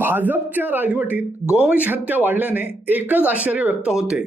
भाजपच्या राजवटीत गोवंश हत्या वाढल्याने एकच आश्चर्य व्यक्त होते.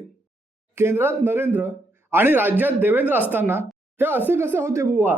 केंद्रात नरेंद्र आणि राज्यात देवेंद्र असताना हे असे कसे होते बुवा,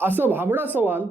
असा भाबडा सवाल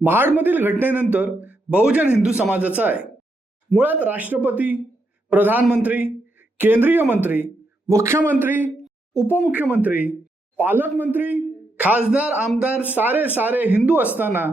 महाडमधील घटनेनंतर बहुजन हिंदू समाजाचा आहे. मुळात राष्ट्रपती, प्रधानमंत्री, केंद्रीय मंत्री, मुख्यमंत्री, उपमुख्यमंत्री, पालकमंत्री, खासदार, आमदार सारे हिंदू असताना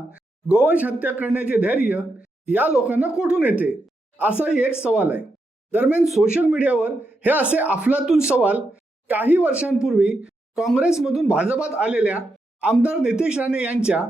गोवंश हत्या करण्याचे धैर्य या लोकांना कुठून येते, असाही एक सवाल आहे. दरम्यान सोशल मीडियावर हे असे अफलातून सवाल काही वर्षांपूर्वी काँग्रेसमधून भाजपात आलेल्या आमदार नितेश राणे यांच्या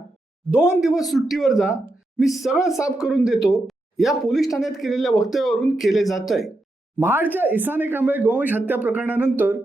2 दिवस सुट्टीवर जा, मी सगळं साफ करून देतो या पोलीस ठाण्यात केलेल्या वक्तव्यावरून केले जात आहे. महाडच्या इसाने कांबळे गोवंश हत्या प्रकरणानंतर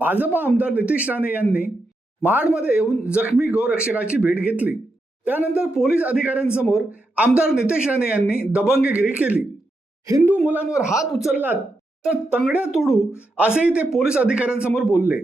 भाजपा आमदार नितेश राणे यांनी महाडमध्ये येऊन जखमी गोरक्षकाची भेट घेतली. त्यानंतर पोलीस अधिकाऱ्यांसमोर आमदार नितेश राणे यांनी दबंगगिरी केली. हिंदू मुलांवर हात उचललात तर तंगड्या तोडू, असेही ते पोलीस अधिकाऱ्यांसमोर बोलले.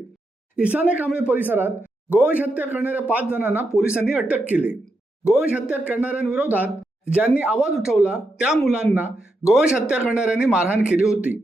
इसाने कांबळे परिसरात गोवंश हत्या करणाऱ्या 5 जणांना पोलिसांनी अटक केली. गोवंश हत्या करणाऱ्यांविरोधात ज्यांनी आवाज उठवला त्या मुलांना गोवंश हत्या करणाऱ्यांनी मारहाण केली होती.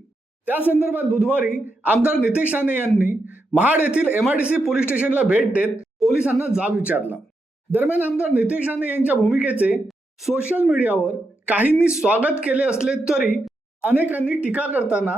त्या संदर्भात बुधवारी आमदार नितेश राणे यांनी महाड येथील MIDC पोलीस स्टेशनला भेट देत पोलिसांना जाब विचारला. दरम्यान आमदार नितेश राणे यांच्या भूमिकेचे सोशल मीडियावर काहींनी स्वागत केले असले तरी अनेकांनी टीका करताना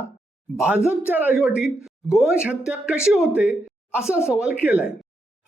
भाजपच्या राजवटीत गोवंश हत्या कशी होते असा सवाल केलाय.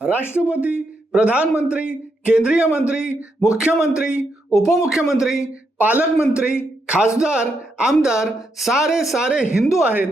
राष्ट्रपती, प्रधानमंत्री, केंद्रीय मंत्री, मुख्यमंत्री, उपमुख्यमंत्री, पालकमंत्री, खासदार, आमदार सारे हिंदू आहेत.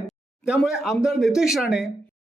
त्यामुळे आमदार नितेश राणे,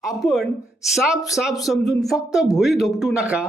आपण साफ समजून फक्त भुई धोपटू नका,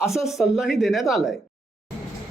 असा सल्लाही देण्यात आलाय.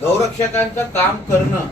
गौरक्षकांचं काम करणं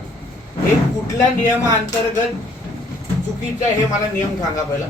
हे कुठल्या नियमाअंतर्गत चुकीचं आहे हे मला नियम सांगा पहिला.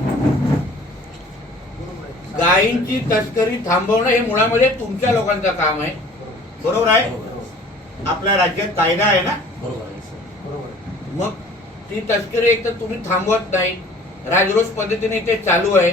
गायींची तस्करी थांबवणं हे मुळामध्ये तुमच्या लोकांचं काम आहे, बरोबर आहे. आपल्या राज्यात कायदा आहे ना, मग ती तस्करी एक तर तुम्ही थांबवत नाही, राजरोष पद्धतीने ते चालू आहे.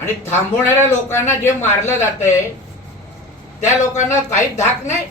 आणि थांबवणाऱ्या लोकांना जे मारलं जात आहे त्या लोकांना काहीच धाक नाही.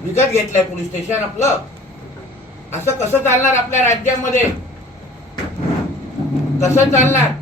विकत घेतलंय पोलीस स्टेशन आपलं, असं कसं चालणार आपल्या राज्यामध्ये, कसं चालणार?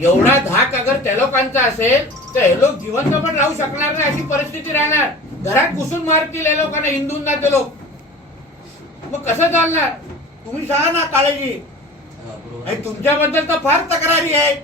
एवढा धाक अगर त्या लोकांचा असेल तर हे लोक जिवंत पण राहू शकणार नाही, अशी परिस्थिती राहणार. घरात घुसून मारतील हे लोकांना, हिंदूंना ते लोक, मग कसं चालणार? तुम्ही सांगा ना काळजी. तुमच्याबद्दल तर फार तक्रारी आहे.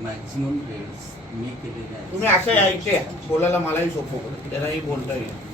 मॅक्सिमम रेट्स मी केलेले आहे. तुम्ही असं यायचे बोलायला मलाही सोपं पडतं, त्यांनाही बोलता येईल.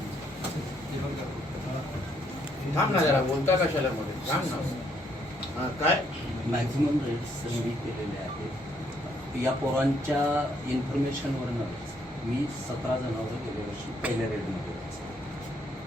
थांब ना जरा, बोलता कशाला मध्ये, थांब ना. काय मॅक्सिमम रेट्स मी केलेले आहेत. या पोरांच्या इन्फॉर्मेशनवरच मी 17 जणांवर गेल्या वर्षी पहिल्या रेडमध्ये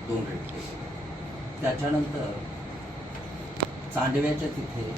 2 रेड केले. त्याच्यानंतर चांदव्याच्या तिथे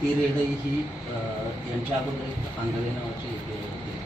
ती रेडही यांच्या अगोदर एक आंधळे नावाचे होते,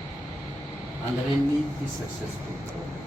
आंधळ्यांनी ती सक्सेसफुल करवली.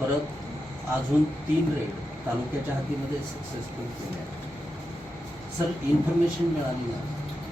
परत अजून 3 रेड तालुक्याच्या हातीमध्ये सक्सेसफुल केल्या. सर, इन्फॉर्मेशन मिळाली ना,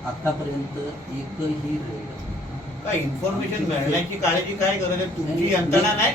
आतापर्यंत एकही रेड. काय इन्फॉर्मेशन मिळण्याची काळजी काय गरज आहे? तुमची यंत्रणा नाही,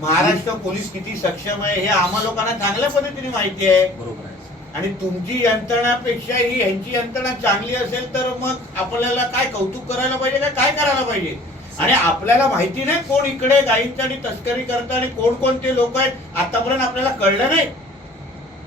महाराष्ट्र पोलीस किती सक्षम आहे हे आम्हा लोकांना चांगल्या पद्धतीने माहिती आहे, बरोबर आहे. आणि तुमची यंत्रणापेक्षा ही यांची यंत्रणा चांगली असेल तर मग आपल्याला काय कौतुक करायला पाहिजे, काय करायला पाहिजे? आणि आपल्याला माहिती नाही कोण इकडे गायींची तस्करी करतात आणि कोणते लोक आहेत, आतापर्यंत आपल्याला कळलं नाही.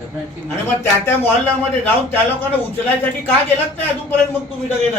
आणि मग त्या मोहल्ल्यामध्ये जाऊन त्या लोकांना उचलायसाठी का गेलात नाही अजूनपर्यंत? मग तुम्ही सगळे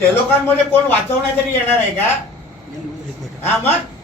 त्या लोकांमध्ये कोण वाचवण्यासाठी येणार आहे का? हा, मग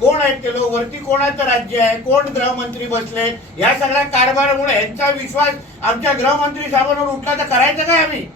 कोण आहेत ते लोक? वरती कोणाचं राज्य आहे? कोण गृहमंत्री बसले? या सगळ्या कारभारामुळे यांचा विश्वास आमच्या गृहमंत्री साहेबांवर उठला तर करायचं काय आम्ही?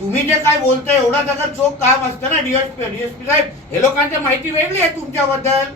तुम्ही जे काय बोलताय एवढा सगळं चोख काम असतं ना डीएसपी साहेब, हे लोकांची माहिती वेगळी आहे तुमच्याबद्दल.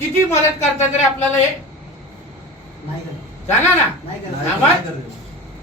किती मदत करतात रे आपल्याला हे सांगा ना.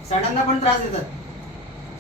सणांना पण त्रास देतात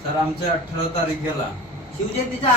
सर. आमच्या 18 तारखेला शिवजयंतीच्या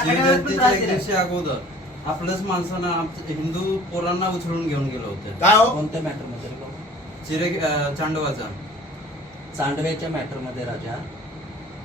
दिवशी अगोदर आपल्याच माणसानं हिंदू पोरांना उचलून घेऊन गेलो होतं. काय हो? कोणत्या मॅटरमध्ये? चांडवाचा चांडव्याच्या मॅटरमध्ये राजा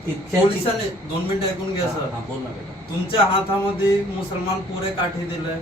तिथल्या पोलिसांनी 2 मिनिटं ऐकून घ्या सर. हा, बोल ना बेटा. तुमच्या हातामध्ये मुसलमान पोरे काठी दिले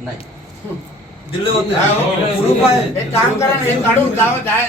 नाही दिले होते हा, हो. प्रूफ आहे. एक काम करा ना, हे काढून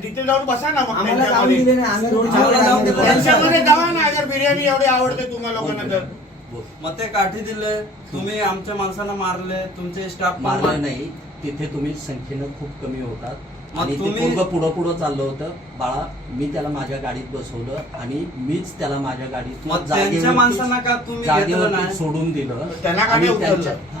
तिथे जाऊन बसा ना मग आम्हाला जाऊन त्यांच्यामध्ये. दिले नाही आम्ही रोडच्या आम्हाला जाऊन दिलं नाही. त्यांच्यामध्ये जावा ना, अगर बिर्याणी एवढी आवडते तुम्हाला लोकांना तर. बोल. मग ते काठी दिले तुम्ही आमच्या माणसांना मारले तुमचे स्टाफ मारले नाही, तिथे तुम्ही संख्येनं खूप कमी होतात. मग आणि ते तुम्ही- पोरगं पुढं पुढं चाललं होतं. बाळा, मी त्याला माझ्या गाडीत बसवलं आणि मीच त्याला माझ्या गाडीत मग त्यांच्या माणसांना का तुम्ही घेतलं जागेवरती नाही? सोडून दिलं. त्यांना का आणि नाही उचललं?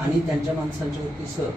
आणि त्यांच्या माणसांच्या वरती सर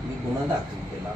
मी गुन्हा दाखल केला,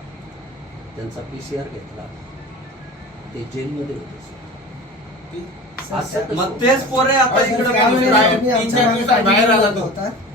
त्यांचा PCR घेतला, ते जेलमध्ये होते सर. असं कसं? मग तेच पोरे आता इकडे काय बोलले. काय? 3-4 दिवसात बाहेर आला तो.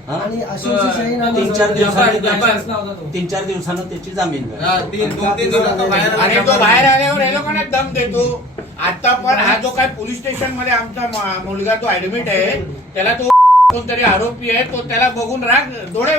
हा? आणि अशोकची शाहीन आणि 3-4 दिवसांनी दिवसांनी 3-4 दिवसानं त्याची जामीन झाली. 2-3 दिवसात तो बाहेर आला. आणि तो बाहेर आल्यावर हे लोकांना दम देतो. आता पण हा जो काय पोलीस स्टेशन मध्ये आमचा मुलगा तो ऍडमिट आहे, त्याला तो कोणतरी आरोपी आहे, तो त्याला बघून राग डोळे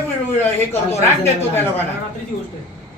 हे करतो, राग देतो त्या लोकांना.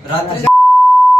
रात्री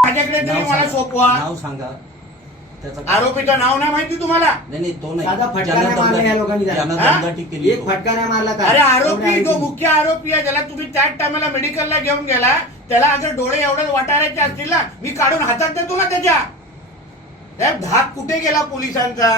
माझ्याकडे तरी नाव मला सांगा. सोपवा. नाव सांगा त्याचं काय? आरोपीचं नाव नाही माहिती तुम्हाला? नाही तो नाही. साधा फटका ज्यानं नाही मारला या लोकांनी त्याला. ज्यानं हा? दमदाटी केली एक तो. फटका नाही मारला का? अरे आरोपी एवढा जो आहे. मुख्य आरोपी आहे, ज्याला तुम्ही त्याच टायमाला मेडिकलला घेऊन गेला, त्याला अगर डोळे एवढे वाटारायचे असतील ना, मी काढून हातात देतो ना त्याच्या. साहेब, धाक कुठे गेला पोलिसांचा?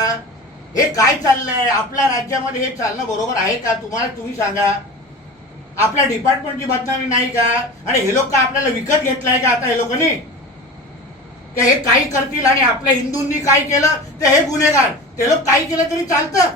हे काय चाललंय आपल्या राज्यामध्ये? हे चालणं बरोबर आहे का? तुम्ही सांगा. आपल्या डिपार्टमेंटची बदनामी नाही का? आणि हे लोक का आपल्याला विकत घेतलाय का आता हे लोकांनी? की हे काही करतील आणि आपल्या हिंदूंनी काय केलं ते हे गुन्हेगार, ते लोक काही केलं तरी चालतं?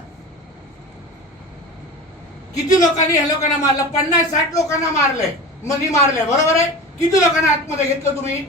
किती लोकांनी हे लोकांना मारलं? 50-60 लोकांना मारलंय, मनी मारलंय, बरोबर आहे? किती लोकांना आतमध्ये घेतलं तुम्ही?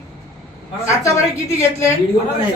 आतापर्यंत किती घेतले? व्हिडिओ पण आहे.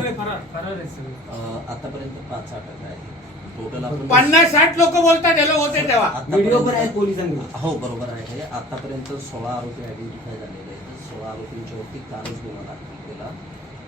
आतापर्यंत 5 अटक आहे टोटल. आपण 50-60 लोक बोलतात हे लोक होते तेव्हा. व्हिडिओ पण आहेत पोलिसांनी. हो बरोबर आहे. आतापर्यंत 16 आरोपी आयडेंटिफाय झालेले आहेत. 16 आरोपींच्या वरती कालच गुन्हा दाखल केला.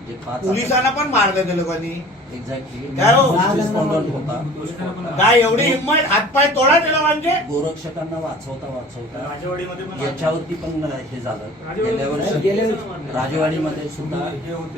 जे 5 पोलिसांना पण मारलं ते लोकांनी. एक्झॅक्टली काय हो? रिस्पॉन्डंट होता. काय एवढी हिंमत? हातपाय तोडा ते लोकांचे. गोरक्षकांना वाचवता राजवाडीमध्ये पण याच्यावरती पण हे झालं. गेल्या वर्षी गेल्या वर्षी. राजवाडीमध्ये सुद्धा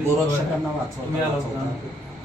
गोरक्षकांना वाचवता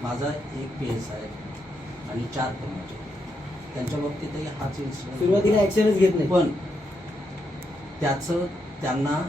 माझा एक PS आहे आणि 4 कर्मचारी, त्यांच्या बाबतीतही हाच इन्सिडेंट. सुरुवातीला ऍक्शनच घेत नाही. पण त्याचं त्यांना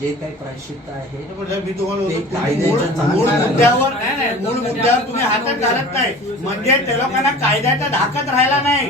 जे काही प्रायश्चित्त आहे मी तुम्हाला ते बोलतो, कायद्याच्या मूळ चांगल्या मुद्द्यावर नाही, मूळ मुद्द्यावर तुम्ही हातात घालत नाही. म्हणजे ते लोकांना कायद्याचा धाकच राहिला नाही.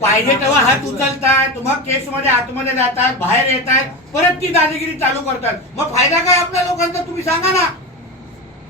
पाहिजे तेव्हा हात उचलतात, मग केसमध्ये आतमध्ये जातात, बाहेर येतात, परत ती दादागिरी चालू करतात. मग फायदा काय आपल्या लोकांचा? तुम्ही सांगा ना.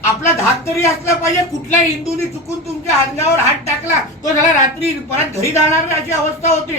आपला धाक तरी असला पाहिजे. कुठल्या हिंदूने चुकून तुमच्या अंगावर हात टाकला, तो त्याला रात्री परत घरी जाणार नाही अशी अवस्था होते.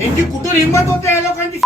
यांची कुठून हिंमत होते या लोकांची?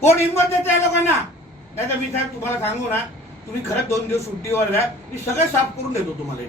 कोण हिंमत देते या लोकांना? नाही तर मी साहेब तुम्हाला सांगू ना, तुम्ही खरंच 2 दिवस सुट्टीवर द्या, मी सगळं साफ करून देतो तुम्हाला.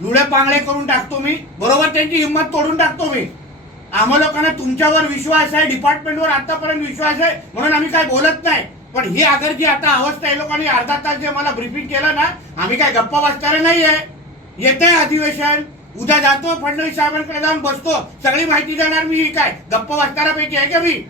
लुड्या पांगळे करून टाकतो मी, बरोबर त्यांची हिंमत तोडून टाकतो मी. आम्हा लोकांना तुमच्यावर विश्वास आहे, डिपार्टमेंटवर आतापर्यंत विश्वास आहे, म्हणून आम्ही काय बोलत नाही. पण ही अगर जी आता अवस्था आहे, लोकांनी अर्धा तास जे मला ब्रीफिंग केलं ना, आम्ही काय गप्पा बसणारे नाहीये. येते अधिवेशन, उद्या जातो फडणवीस साहेबांकडे जाऊन बसतो, सगळी माहिती देणार मी. काय गप्पा बसणाऱ्यापैकी आहे का मी?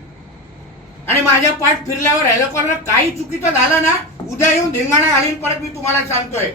आणि माझ्या पाठ फिरल्यावर ह्या लोकांना काही चुकीचं झालं ना, उद्या येऊन धिंगाणा घालीन परत. मी तुम्हाला सांगतोय,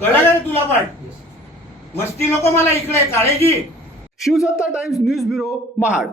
कळलं ना तुला? पण मस्ती नको मला इकडे, काळेजी. शिवसत्ता टाइम्स न्यूज ब्युरो, महाड.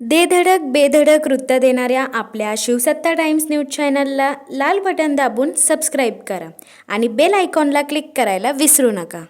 दे धडक बेधडक वृत्त देणाऱ्या आपल्या शिवसत्ता टाइम्स न्यूज चॅनलला लाल बटन दाबून सबस्क्राईब करा आणि बेल आयकॉनला क्लिक करायला विसरू नका.